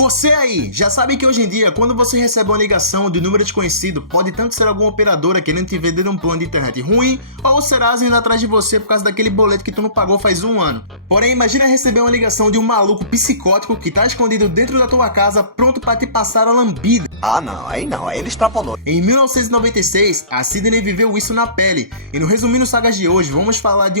Você aí, já sabe que hoje em dia, quando você recebe uma ligação de número desconhecido, pode tanto ser alguma operadora querendo te vender um plano de internet ruim, ou o Serasa indo atrás de você por causa daquele boleto que tu não pagou faz um ano. Porém, imagina receber uma ligação de um maluco psicótico que tá escondido dentro da tua casa, pronto pra te passar a lambida. Ah não, aí ele extrapolou. Em 1996, a Sidney viveu isso na pele, e no Resumindo Sagas de hoje, vamos falar de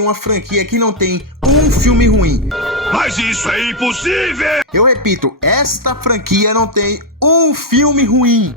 uma franquia que não tem um filme ruim. Mas isso é impossível! Eu repito, esta franquia não tem um filme ruim.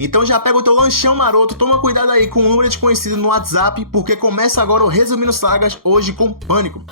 Então já pega o teu lanchão maroto, toma cuidado aí com o número desconhecido no WhatsApp, porque começa agora o Resumindo Sagas, hoje com Pânico.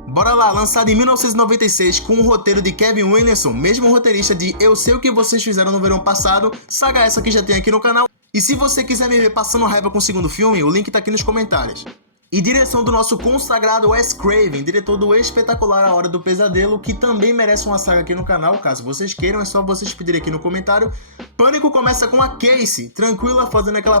Bora lá, lançado em 1996 com o roteiro de Kevin Williamson, mesmo roteirista de Eu Sei O Que Vocês Fizeram no Verão Passado, saga essa que já tem aqui no canal. E se você quiser me ver passando raiva com o segundo filme, o link tá aqui nos comentários. E direção do nosso consagrado Wes Craven, diretor do espetacular A Hora do Pesadelo, que também merece uma saga aqui no canal, caso vocês queiram, é só vocês pedirem aqui no comentário. Pânico começa com a Casey, tranquila, fazendo aquela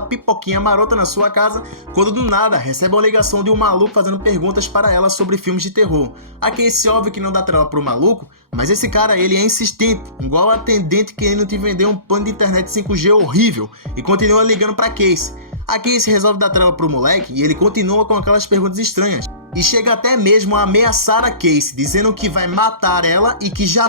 pipoquinha marota na sua casa, quando do nada recebe uma ligação de um maluco fazendo perguntas para ela sobre filmes de terror. A Casey, óbvio que não dá trela pro maluco, mas esse cara, ele é insistente, igual a atendente querendo te vender um plano de internet 5G horrível, e continua ligando pra Casey. A Casey resolve dar trela pro moleque e ele continua com aquelas perguntas estranhas. E chega até mesmo a ameaçar a Casey, dizendo que vai matar ela e que já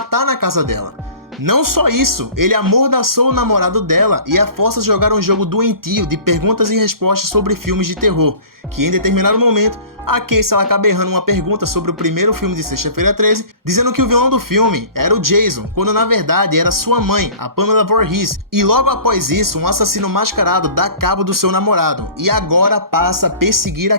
tá na casa dela. Não só isso, ele amordaçou o namorado dela e a força a jogar um jogo doentio de perguntas e respostas sobre filmes de terror, que em determinado momento, a Casey ela acaba errando uma pergunta sobre o primeiro filme de Sexta-feira 13, dizendo que o vilão do filme era o Jason, quando na verdade era sua mãe, a Pamela Voorhees. E logo após isso, um assassino mascarado dá cabo do seu namorado, e agora passa a perseguir a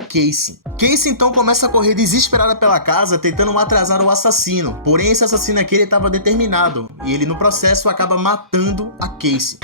Casey. Casey então começa a correr desesperada pela casa, tentando atrasar o assassino, porém esse assassino aqui ele estava determinado, e ele no processo acaba matando a Casey.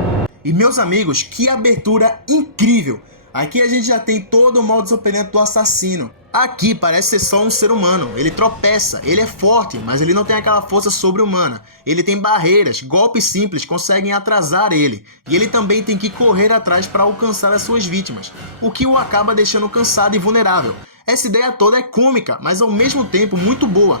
E meus amigos, que abertura incrível! Aqui a gente já tem todo o modus operandi do assassino. Aqui parece ser só um ser humano, ele tropeça, ele é forte, mas ele não tem aquela força sobre-humana. Ele tem barreiras, golpes simples conseguem atrasar ele. E ele também tem que correr atrás para alcançar as suas vítimas, o que o acaba deixando cansado e vulnerável. Essa ideia toda é cômica, mas ao mesmo tempo muito boa,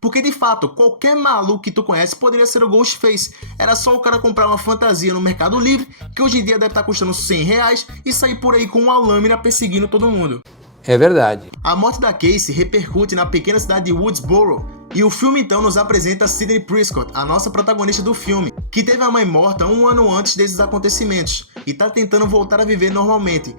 porque de fato, qualquer maluco que tu conhece poderia ser o Ghostface. Era só o cara comprar uma fantasia no Mercado Livre, que hoje em dia deve estar custando R$100, e sair por aí com uma lâmina perseguindo todo mundo. É verdade. A morte da Casey repercute na pequena cidade de Woodsboro, e o filme então nos apresenta Sidney Prescott, a nossa protagonista do filme, que teve a mãe morta um ano antes desses acontecimentos, e tá tentando voltar a viver normalmente.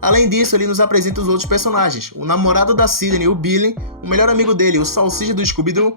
Além disso, ele nos apresenta os outros personagens, o namorado da Sidney, o Billy, o melhor amigo dele, o Salsicha do Scooby-Doo,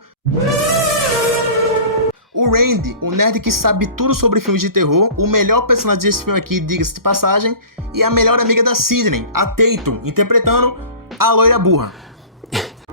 o Randy, o nerd que sabe tudo sobre filmes de terror, o melhor personagem desse filme aqui, diga-se de passagem, e a melhor amiga da Sidney, a Tatum, interpretando a loira burra.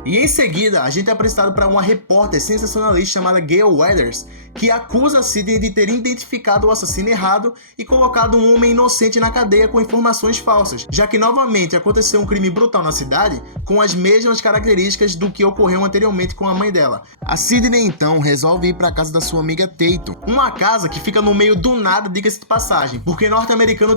E em seguida, a gente é apresentado para uma repórter sensacionalista chamada Gail Weathers, que acusa Sidney de ter identificado o assassino errado e colocado um homem inocente na cadeia com informações falsas, já que novamente aconteceu um crime brutal na cidade com as mesmas características do que ocorreu anteriormente com a mãe dela. A Sidney então resolve ir para a casa da sua amiga Tatum, uma casa que fica no meio do nada, diga-se de passagem, porque norte-americano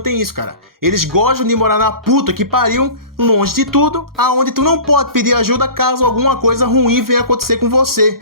tem isso, cara. Eles gostam de morar na puta que pariu, longe de tudo, aonde tu não pode pedir ajuda caso alguma coisa ruim venha acontecer com você.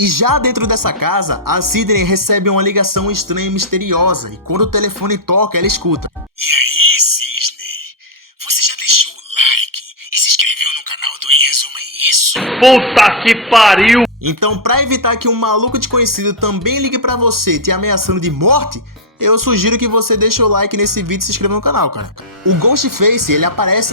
E já dentro dessa casa, a Sidney recebe uma ligação estranha e misteriosa, e quando o telefone toca, ela escuta. E aí, Sidney? Você já deixou o like e se inscreveu no canal do Em Resumo é Isso? Puta que pariu! Então, pra evitar que um maluco desconhecido também ligue pra você te ameaçando de morte, eu sugiro que você deixe o like nesse vídeo e se inscreva no canal, cara. O Ghostface, ele aparece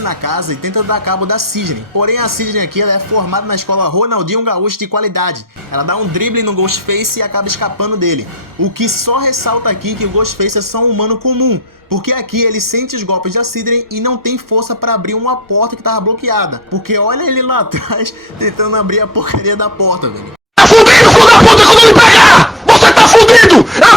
na casa e tenta dar cabo da Sidney. Porém, a Sidney aqui ela é formada na escola Ronaldinho Gaúcho de qualidade. Ela dá um drible no Ghostface e acaba escapando dele. O que só ressalta aqui que o Ghostface é só um humano comum, porque aqui ele sente os golpes da Sidney e não tem força para abrir uma porta que tava bloqueada. Porque olha ele lá atrás tentando abrir a porcaria da porta, velho. Tá fudido, filho da puta, quando eu lhe pegar! Você tá fudido! Eu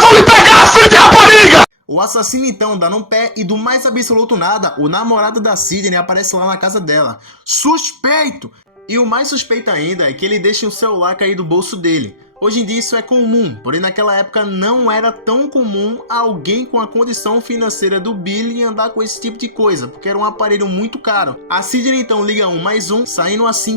vou lhe pegar, filho de rapariga! O assassino então dá num pé e do mais absoluto nada, o namorado da Sidney aparece lá na casa dela. Suspeito! E o mais suspeito ainda é que ele deixa o celular cair do bolso dele. Hoje em dia isso é comum, porém naquela época não era tão comum alguém com a condição financeira do Billy andar com esse tipo de coisa, porque era um aparelho muito caro. A Sidney então liga 1+1, saindo assim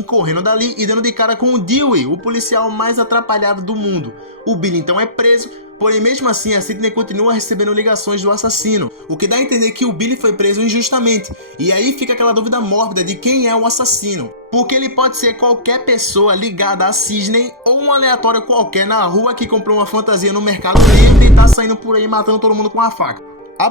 correndo dali e dando de cara com o Dewey, o policial mais atrapalhado do mundo. O Billy então é preso, porém mesmo assim a Sidney continua recebendo ligações do assassino, o que dá a entender que o Billy foi preso injustamente. E aí fica aquela dúvida mórbida de quem é o assassino, porque ele pode ser qualquer pessoa ligada a Sidney ou um aleatório qualquer na rua que comprou uma fantasia no Mercado Livre e tá saindo por aí matando todo mundo com a faca. A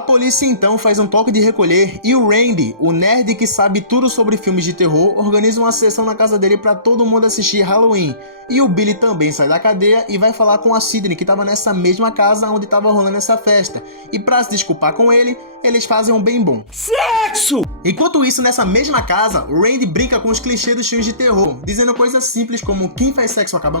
polícia então faz um toque de recolher e o Randy, o nerd que sabe tudo sobre filmes de terror, organiza uma sessão na casa dele para todo mundo assistir Halloween. E o Billy também sai da cadeia e vai falar com a Sidney, que estava nessa mesma casa onde estava rolando essa festa. E para se desculpar com ele, eles fazem um bem bom. Sexo! Enquanto isso, nessa mesma casa, o Randy brinca com os clichês dos filmes de terror, dizendo coisas simples como quem faz sexo acaba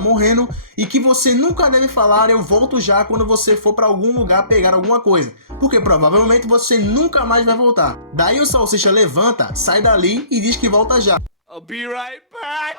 morrendo e que você nunca deve falar eu volto já quando você for para algum lugar pegar alguma coisa, porque provavelmente você nunca mais vai voltar. Daí o Salsicha levanta, sai dali e diz que volta já. I'll be right back!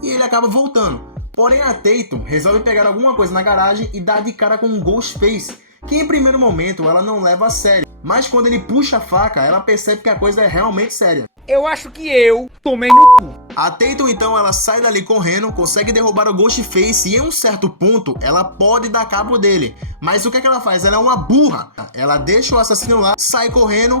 E ele acaba voltando. Porém a Tatum resolve pegar alguma coisa na garagem e dá de cara com um Ghostface, que em primeiro momento ela não leva a sério, mas quando ele puxa a faca, ela percebe que a coisa é realmente séria. Eu acho que eu tomei no cu. A Tatum então ela sai dali correndo, consegue derrubar o Ghostface e em um certo ponto ela pode dar cabo dele. Mas o que é que ela faz? Ela é uma burra. Ela deixa o assassino lá, sai correndo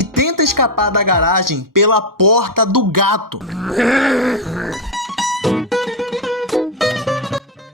e tenta escapar da garagem pela porta do gato.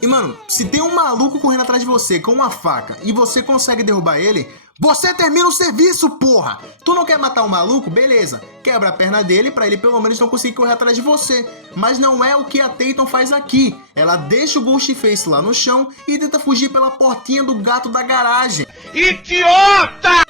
E mano, se tem um maluco correndo atrás de você com uma faca e você consegue derrubar ele, você termina o serviço, porra! Tu não quer matar o maluco? Beleza. Quebra a perna dele pra ele pelo menos não conseguir correr atrás de você. Mas não é o que a Tatum faz aqui. Ela deixa o Ghostface lá no chão e tenta fugir pela portinha do gato da garagem. Idiota!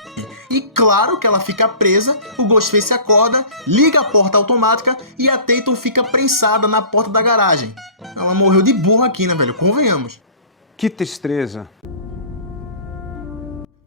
E claro que ela fica presa, o Ghostface acorda, liga a porta automática e a Tatum fica prensada na porta da garagem. Ela morreu de burra aqui, né, velho? Convenhamos. Que tristeza.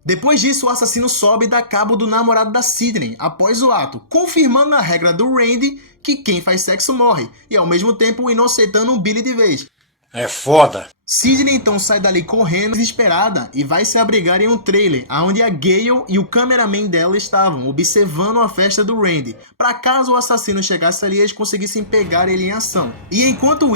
Depois disso, o assassino sobe e dá cabo do namorado da Sidney após o ato, confirmando a regra do Randy que quem faz sexo morre, e ao mesmo tempo inocentando o Billy de vez. É foda! Sidney então sai dali correndo, desesperada, e vai se abrigar em um trailer, onde a Gale e o cameraman dela estavam, observando a festa do Randy, para caso o assassino chegasse ali eles conseguissem pegar ele em ação. E enquanto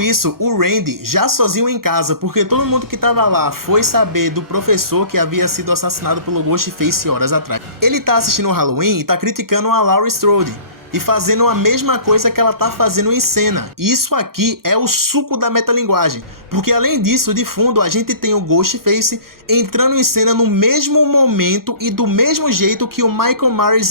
isso, o Randy, já sozinho em casa, porque todo mundo que estava lá foi saber do professor que havia sido assassinado pelo Ghostface horas atrás. Ele tá assistindo o Halloween e tá criticando a Laurie Strode e fazendo a mesma coisa que ela tá fazendo em cena. E isso aqui é o suco da metalinguagem, porque além disso, de fundo, a gente tem o Ghostface entrando em cena no mesmo momento e do mesmo jeito que o Michael Myers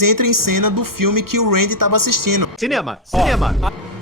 entra em cena do filme que o Randy estava assistindo. Cinema.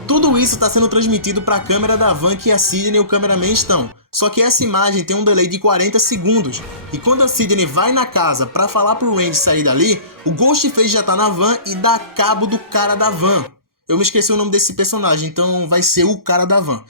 Tudo isso está sendo transmitido para a câmera da van que a Sidney e o cameraman estão. Só que essa imagem tem um delay de 40 segundos. E quando a Sidney vai na casa para falar pro Randy sair dali, o Ghostface já tá na van e dá cabo do cara da van. Eu me esqueci o nome desse personagem, então vai ser o cara da van.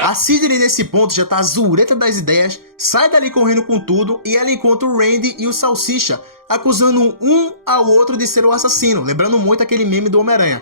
A Sidney nesse ponto já tá zureta das ideias, sai dali correndo com tudo e ela encontra o Randy e o Salsicha, acusando um ao outro de ser o assassino, lembrando muito aquele meme do Homem-Aranha.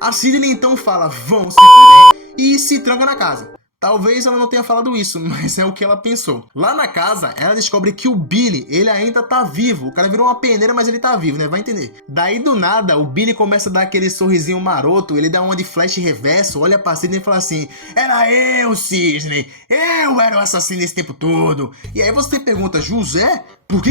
A Sidney então fala, vão se fuder, e se tranca na casa. Talvez ela não tenha falado isso, mas é o que ela pensou. Lá na casa, ela descobre que o Billy, ele ainda tá vivo. O cara virou uma peneira, mas ele tá vivo, né? Vai entender. Daí, do nada, o Billy começa a dar aquele sorrisinho maroto, ele dá uma de flash reverso, olha pra Sidney e fala assim, era eu, Sidney, eu era o assassino esse tempo todo. E aí você pergunta, José, por que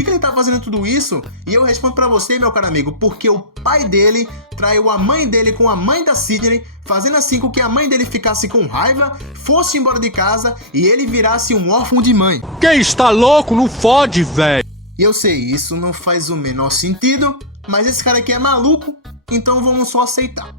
ele tá fazendo tudo isso? E eu respondo pra você, meu caro amigo, porque o pai dele traiu a mãe dele com a mãe da Sidney, fazendo assim com que a mãe dele ficasse com raiva, fosse embora de casa e ele virasse um órfão de mãe. Quem está louco não fode, velho. E eu sei, isso não faz o menor sentido, mas esse cara aqui é maluco, então vamos só aceitar.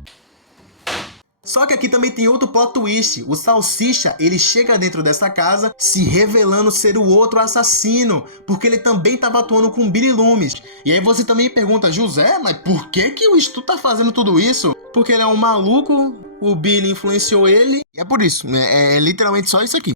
Só que aqui também tem outro plot twist. O Salsicha, ele chega dentro dessa casa se revelando ser o outro assassino, porque ele também estava atuando com Billy Loomis. E aí você também pergunta, José, mas por que o Stu tá fazendo tudo isso? Porque ele é um maluco, o Billy influenciou ele, e é por isso, é literalmente só isso aqui.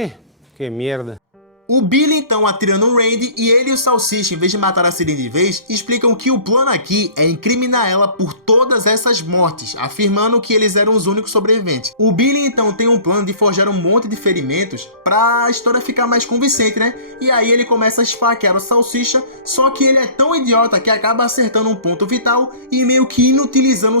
Que merda. O Billy então atira no Randy e ele e o Salsicha, em vez de matar a Sidney de vez, explicam que o plano aqui é incriminar ela por todas essas mortes, afirmando que eles eram os únicos sobreviventes. O Billy então tem um plano de forjar um monte de ferimentos pra a história ficar mais convincente, né? E aí ele começa a esfaquear o Salsicha, só que ele é tão idiota que acaba acertando um ponto vital e meio que inutilizando o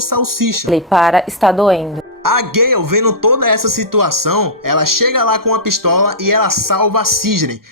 Salsicha. Falei, para, está doendo. A Gale, vendo toda essa situação, ela chega lá com a pistola e ela salva a Sidney.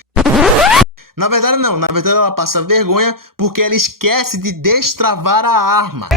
Na verdade não, na verdade ela passa vergonha porque ela esquece de destravar a arma.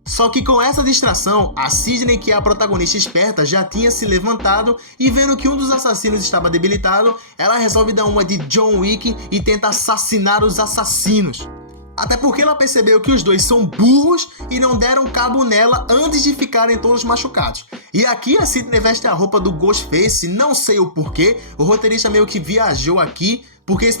Só que com essa distração, a Sidney, que é a protagonista esperta, já tinha se levantado e vendo que um dos assassinos estava debilitado, ela resolve dar uma de John Wick e tenta assassinar os assassinos. Até porque ela percebeu que os dois são burros e não deram cabo nela antes de ficarem todos machucados. E aqui a Sidney veste a roupa do Ghostface, não sei o porquê, o roteirista meio que viajou aqui, porque isso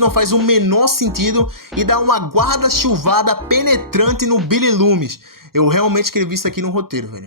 não faz o menor sentido, e dá uma guarda-chuvada penetrante no Billy Loomis. Eu realmente escrevi isso aqui no roteiro, velho.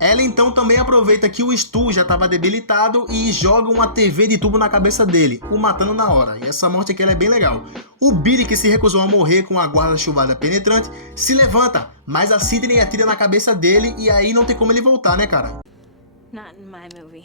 Ela então também aproveita que o Stu já estava debilitado e joga uma TV de tubo na cabeça dele, o matando na hora. E essa morte aqui ela é bem legal. O Billy, que se recusou a morrer com a guarda-chuvada penetrante, se levanta, mas a Sidney atira na cabeça dele e aí não tem como ele voltar, né, cara? Not in my movie.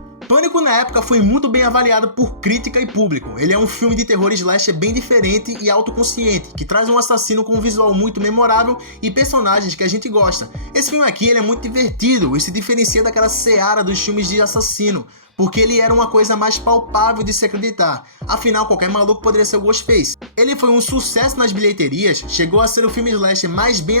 Pânico na época foi muito bem avaliado por crítica e público. Ele é um filme de terror slasher bem diferente e autoconsciente, que traz um assassino com um visual muito memorável e personagens que a gente gosta. Esse filme aqui ele é muito divertido e se diferencia daquela seara dos filmes de assassino, porque ele era uma coisa mais palpável de se acreditar. Afinal, qualquer maluco poderia ser o Ghostface. Ele foi um sucesso nas bilheterias, chegou a ser o filme slasher mais bem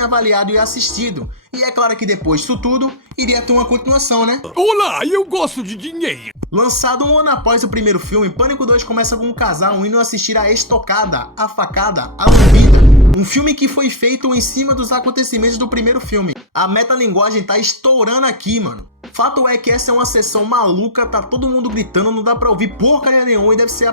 avaliado e assistido. E é claro que depois disso tudo, iria ter uma continuação, né? Olá, eu gosto de dinheiro. Lançado um ano após o primeiro filme, Pânico 2 começa com um casal indo assistir a estocada, a facada, a lambida. Um filme que foi feito em cima dos acontecimentos do primeiro filme. A metalinguagem tá estourando aqui, mano. Fato é que essa é uma sessão maluca, tá todo mundo gritando, não dá pra ouvir porcaria nenhuma e deve ser a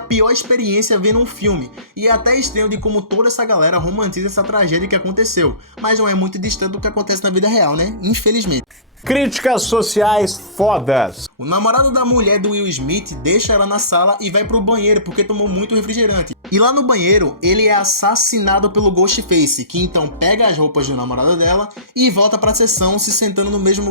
pior experiência vendo um filme. E é até estranho de como toda essa galera romantiza essa tragédia que aconteceu. Mas não é muito distante do que acontece na vida real, né? Infelizmente. Críticas sociais fodas. O namorado da mulher do Will Smith deixa ela na sala e vai pro banheiro porque tomou muito refrigerante. E lá no banheiro, ele é assassinado pelo Ghostface, que então pega as roupas do namorado dela e volta pra sessão se sentando no mesmo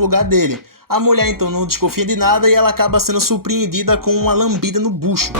lugar dele. A mulher então não desconfia de nada e ela acaba sendo surpreendida com uma lambida no bucho.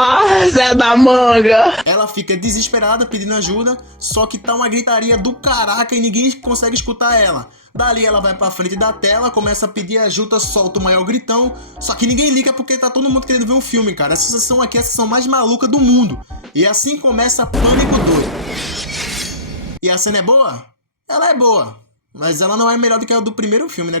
Zé da manga! Ela fica desesperada pedindo ajuda, só que tá uma gritaria do caraca e ninguém consegue escutar ela. Dali ela vai pra frente da tela, começa a pedir ajuda, solta o maior gritão, só que ninguém liga porque tá todo mundo querendo ver um filme, cara. Essa sessão aqui é a sessão mais maluca do mundo. E assim começa Pânico 2. E a cena é boa? Ela é boa, mas ela não é melhor do que a do primeiro filme, né?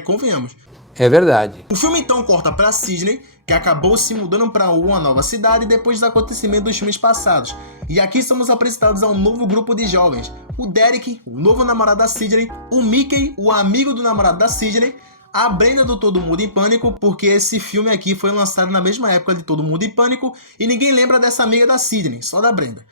Convenhamos. É verdade. O filme então corta pra Sidney, que acabou se mudando para uma nova cidade depois dos acontecimentos dos filmes passados. E aqui somos apresentados a um novo grupo de jovens. O Derek, o novo namorado da Sidney, o Mickey, o amigo do namorado da Sidney, a Brenda do Todo Mundo em Pânico, porque esse filme aqui foi lançado na mesma época de Todo Mundo em Pânico e ninguém lembra dessa amiga da Sidney, só da Brenda.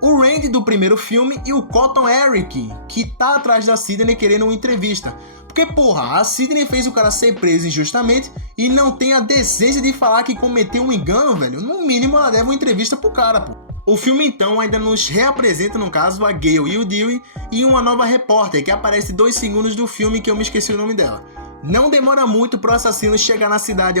O Randy do primeiro filme e o Cotton Eric, que tá atrás da Sidney querendo uma entrevista. Porque, porra, a Sidney fez o cara ser preso injustamente e não tem a decência de falar que cometeu um engano, velho. No mínimo, ela deve uma entrevista pro cara, pô. O filme, então, ainda nos reapresenta, no caso, a Gale e o Dewey e uma nova repórter que aparece 2 segundos do filme que eu me esqueci o nome dela. Não demora muito pro assassino chegar na cidade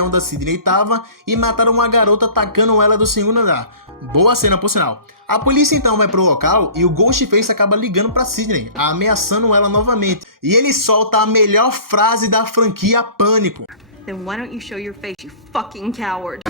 onde a Sidney estava e matar uma garota atacando ela do segundo andar. Boa cena, por sinal. A polícia então vai pro local e o Ghostface acaba ligando pra Sidney, ameaçando ela novamente. E ele solta a melhor frase da franquia Pânico. Then why don't you show your face, you fucking coward?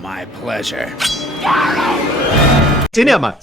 My pleasure. Cinema.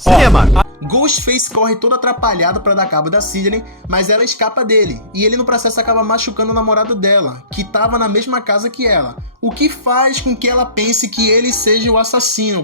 Ghostface corre todo atrapalhado pra dar cabo da Sidney, mas ela escapa dele, e ele no processo acaba machucando o namorado dela, que tava na mesma casa que ela, o que faz com que ela pense que ele seja o assassino.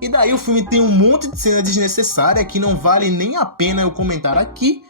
E daí o filme tem um monte de cena desnecessária que não vale nem a pena eu comentar aqui.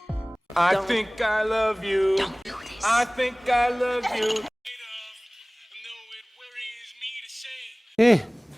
I think I love you. I think I love you.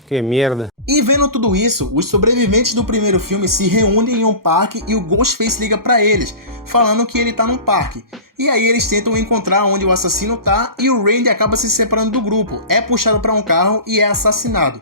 Que merda. E vendo tudo isso, os sobreviventes do primeiro filme se reúnem em um parque e o Ghostface liga pra eles, falando que ele tá num parque. E aí eles tentam encontrar onde o assassino tá e o Randy acaba se separando do grupo, é puxado pra um carro e é assassinado.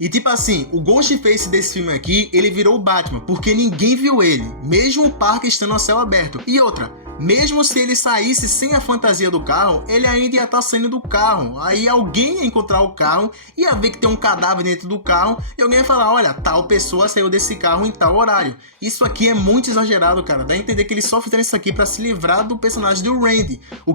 E tipo assim, o Ghostface desse filme aqui, ele virou o Batman, porque ninguém viu ele, mesmo o parque estando a céu aberto. E outra, mesmo se ele saísse sem a fantasia do carro, ele ainda ia estar saindo do carro. Aí alguém ia encontrar o carro, ia ver que tem um cadáver dentro do carro, e alguém ia falar, olha, tal pessoa saiu desse carro em tal horário. Isso aqui é muito exagerado, cara. Dá a entender que eles só fizeram isso aqui pra se livrar do personagem do Randy. O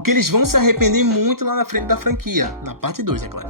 que eles vão se arrepender muito lá na frente da franquia. Na parte 2, é claro.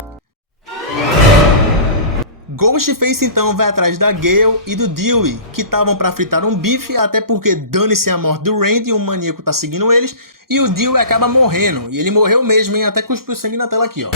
Ghostface então vai atrás da Gale e do Dewey, que estavam pra fritar um bife, até porque dane-se a morte do Randy, um maníaco tá seguindo eles, e o Dewey acaba morrendo, e ele morreu mesmo, hein? Até cuspiu sangue na tela aqui, ó.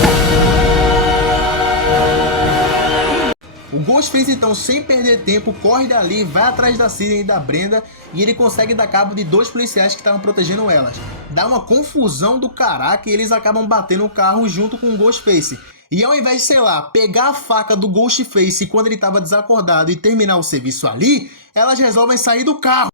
O Ghostface então, sem perder tempo, corre dali, vai atrás da Sidney e da Brenda, e ele consegue dar cabo de 2 policiais que estavam protegendo elas. Dá uma confusão do caraca e eles acabam batendo o carro junto com o Ghostface. E ao invés de, sei lá, pegar a faca do Ghostface quando ele estava desacordado e terminar o serviço ali, elas resolvem sair do carro.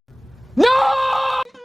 Não!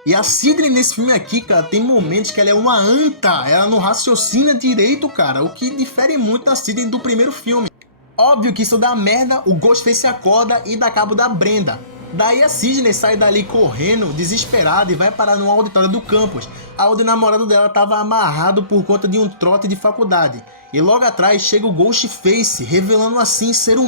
E a Sidney nesse filme aqui, cara, tem momentos que ela é uma anta, ela não raciocina direito, cara, o que difere muito da Sidney do primeiro filme. Óbvio que isso dá merda, o Ghostface acorda e dá cabo da Brenda. Daí a Sidney sai dali correndo, desesperada, e vai parar no auditório do campus, onde o namorado dela estava amarrado por conta de um trote de faculdade. E logo atrás chega o Ghostface, revelando assim ser o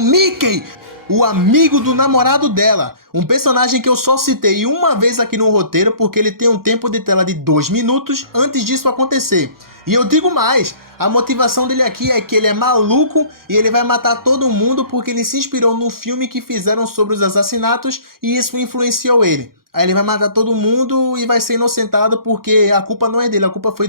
Mickey, o amigo do namorado dela. Um personagem que eu só citei uma vez aqui no roteiro porque ele tem um tempo de tela de 2 minutos antes disso acontecer. E eu digo mais, a motivação dele aqui é que ele é maluco e ele vai matar todo mundo porque ele se inspirou no filme que fizeram sobre os assassinatos e isso influenciou ele. Aí ele vai matar todo mundo e vai ser inocentado porque a culpa não é dele, a culpa foi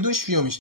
dos filmes.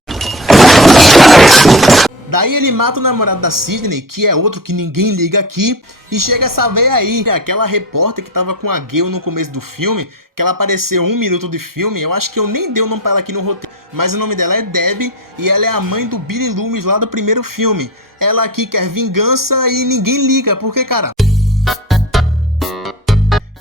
Daí ele mata o namorado da Sidney, que é outro que ninguém liga aqui, e chega essa véia aí, aquela repórter que tava com a Gale no começo do filme, que ela apareceu 1 minuto de filme, eu acho que eu nem dei o nome pra ela aqui no roteiro, mas o nome dela é Debbie, e ela é a mãe do Billy Loomis lá do primeiro filme. Ela aqui quer vingança e ninguém liga, porque, cara...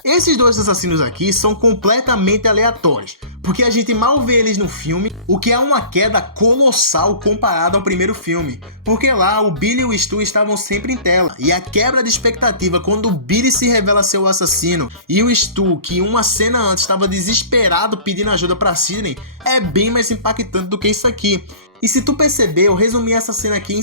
Esses 2 assassinos aqui são completamente aleatórios, porque a gente mal vê eles no filme, o que é uma queda colossal comparado ao primeiro filme, porque lá o Billy e o Stu estavam sempre em tela, e a quebra de expectativa quando o Billy se revela ser o assassino e o Stu, que uma cena antes estava desesperado pedindo ajuda pra Sidney, é bem mais impactante do que isso aqui. E se tu perceber, eu resumi essa cena aqui em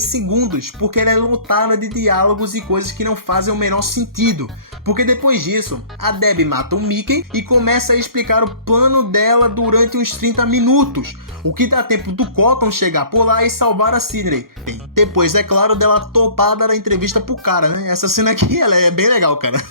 segundos, porque ela é lotada de diálogos e coisas que não fazem o menor sentido. Porque depois disso, a Debbie mata o Mickey e começa a explicar o plano dela durante uns 30 minutos. O que dá tempo do Cotton chegar por lá e salvar a Sidney. Depois, é claro, dela topar dar a entrevista pro cara, né? Essa cena aqui, ela é bem legal, cara.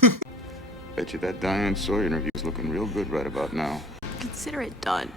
Bet you that Diane Sawyer interview's looking real good right about now. Consider it done.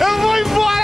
Eu vou embora!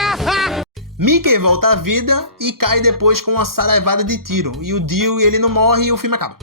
Mickey volta à vida e cai depois com uma saraivada de tiro. E o Dewey, ele não morre e o filme acaba.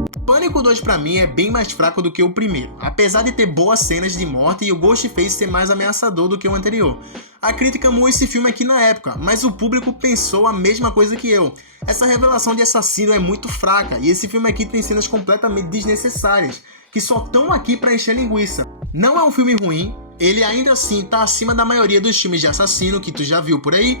Pânico 2 pra mim é bem mais fraco do que o primeiro, apesar de ter boas cenas de morte e o Ghostface ser mais ameaçador do que o anterior. A crítica amou esse filme aqui na época, mas o público pensou a mesma coisa que eu. Essa revelação de assassino é muito fraca e esse filme aqui tem cenas completamente desnecessárias, que só estão aqui pra encher linguiça. Não é um filme ruim, ele ainda assim tá acima da maioria dos filmes de assassino que tu já viu por aí,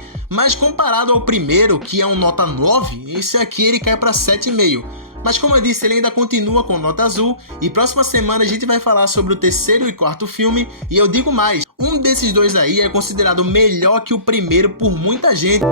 mas comparado ao primeiro, que é um nota 9, esse aqui ele cai pra 7,5. Mas como eu disse, ele ainda continua com nota azul e próxima semana a gente vai falar sobre o 3º e 4º filme e eu digo mais, um desses 2 aí é considerado melhor que o primeiro por muita gente.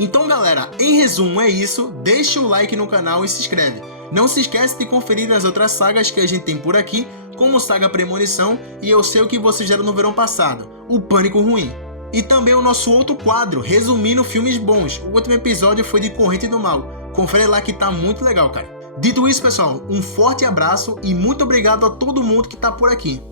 Então galera, em resumo é isso, deixa o like no canal e se inscreve. Não se esquece de conferir as outras sagas que a gente tem por aqui, como Saga Premonição e Eu Sei O Que Vocês Fizeram no Verão Passado, O Pânico Ruim. E também o nosso outro quadro, resumindo filmes bons. O último episódio foi de Corrente do Mal. Confere lá que tá muito legal, cara. Dito isso, pessoal, um forte abraço e muito obrigado a todo mundo que tá por aqui.